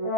Tucked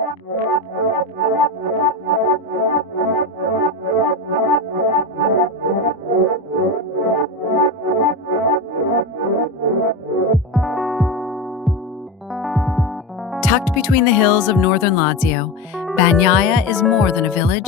between the hills of northern Lazio, Bagnaia is more than a village.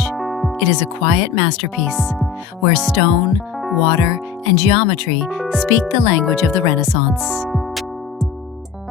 It is a quiet masterpiece where stone, water, and geometry speak the language of the Renaissance.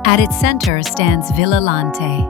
At its center stands Villa Lante,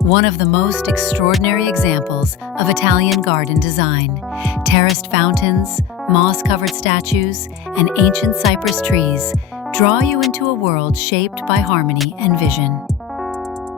one of the most extraordinary examples of Italian garden design. Terraced fountains, moss-covered statues, and ancient cypress trees draw you into a world shaped by harmony and vision.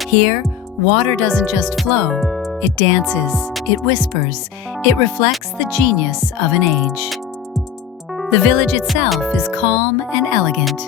Here, water doesn't just flow, it dances, it whispers, it reflects the genius of an age. The village itself is calm and elegant.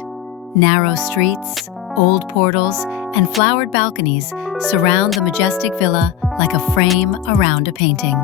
Narrow streets, old portals, and flowered balconies surround the majestic villa like a frame around a painting.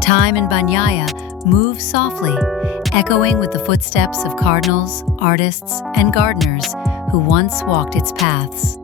Time in Bagnaia moves softly, echoing with the footsteps of cardinals, artists, and gardeners who once walked its paths.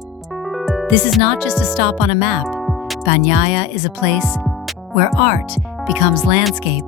This is not just a stop on a map. Bagnaia is a place where art becomes landscape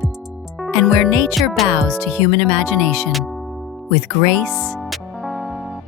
and where nature bows to human imagination with grace,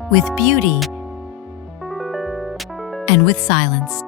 with beauty, and with silence.